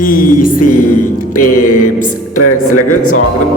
Easy tapes ട്രേഡ്സിലേക്ക് സ്വാഗതം.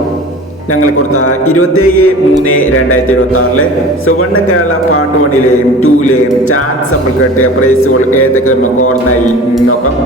ഞങ്ങൾ കൊടുത്ത 27/3/2026 സുവർണ്ണ കേരള പാർട്ട് 1ലെയും 2ലെയും ചാൻസ് നമ്മൾ കിട്ടിയ പ്രൈസുകൾ ഏതൊക്കെ ഓൺലൈനായി നോക്കാം.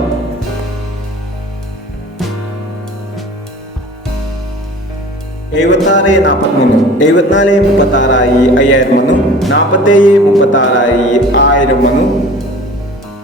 എഴുപത്താറ് 43, 74 36 5000 വന്നു. 47 36 1000 വന്നു.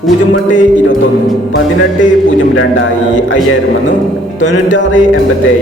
08 21 18 02 5000 വന്നു. 96 87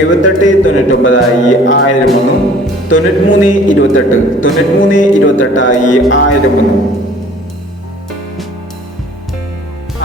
78 99 1000 വന്നു. 93 28 93 28 1000 വന്നു.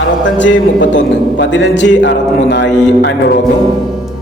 65 31 15 63 500 വന്നു.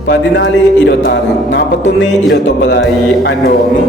14 26 41 29 500 വന്നു.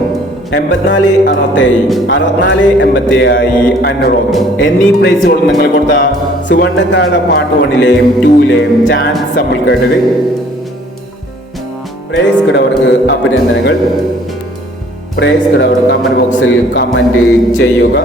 84 67 64 87 500 എന്നീ പ്രൈസുകൾ നിങ്ങൾ കൊടുത്ത സുവർണ്ണക്കാരുടെ പാർട്ട് 1ലെയും 2ലെയും ചാൻസ് നമ്മൾ കേട്ടത്. പ്രൈസ് കിടവർക്ക് അഭിനന്ദനങ്ങൾ. പ്രൈസ് കിടവർ കമന്റ് ബോക്സിൽ കമന്റ് ചെയ്യുക.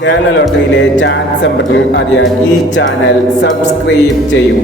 കേരള ലോട്ടറിയിലെ ചാൻസ് നമ്പർ അറിയാൻ ഈ ചാനൽ സബ്സ്ക്രൈബ് ചെയ്യൂ.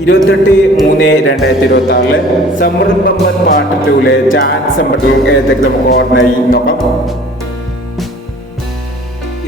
28/3/2026 സമ്മർ ബമ്പർ പാർട്ട് 2ലെ ചാൻസ് നമ്പർ ഏതൊക്കെ നമുക്ക് ഓർമ്മയായി നോക്കാം.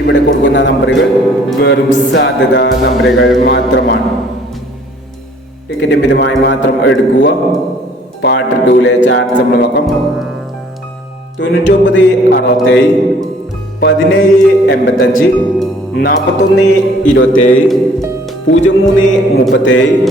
ഇവിടെ കൊടുക്കുന്ന നമ്പറുകൾ വെറും സാധ്യത നമ്പറുകൾ മാത്രമാണ്. ടിക്കറ്റ് മിതമായി മാത്രം എടുക്കുക. പാർട്ട് 2ലെ ചാൻസ് നമ്പർ നോക്കാം. 99 67 17 85 41 27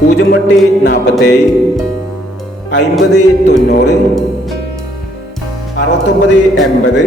03 37 08 47 50 90 69 80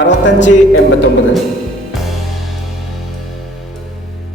65 89.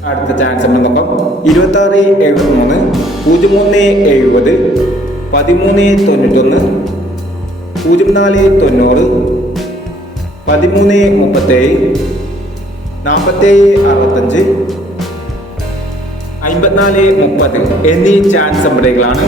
അടുത്ത ചാൻസ് നമ്മൾ നോക്കാം. 26 73 03 70 13 91 04 90 13 37 47 65 54 30 എന്നീ ചാൻസ് നമ്പറുകളാണ്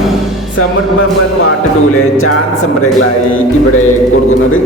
സമ്മർ ബമ്പർ പാർട്ട് 2ലെ ചാൻസ് നമ്പറുകളായി ഇവിടെ കൊടുക്കുന്നത്.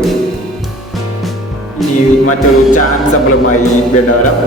ഇനി മറ്റൊരു ചാൻസ് നമ്പറുമായി വീണ്ടും വരാം.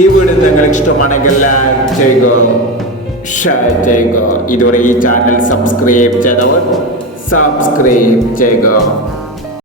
ഈ വീഡിയോ നിങ്ങൾക്ക് ഇഷ്ടമാണെങ്കിൽ ലൈക്ക് ചെയ്യുക, ഷെയർ ചെയ്യുക. ഇതുവരെ ഈ ചാനൽ സബ്സ്ക്രൈബ് ചെയ്തവർ സബ്സ്ക്രൈബ് ചെയ്യുക.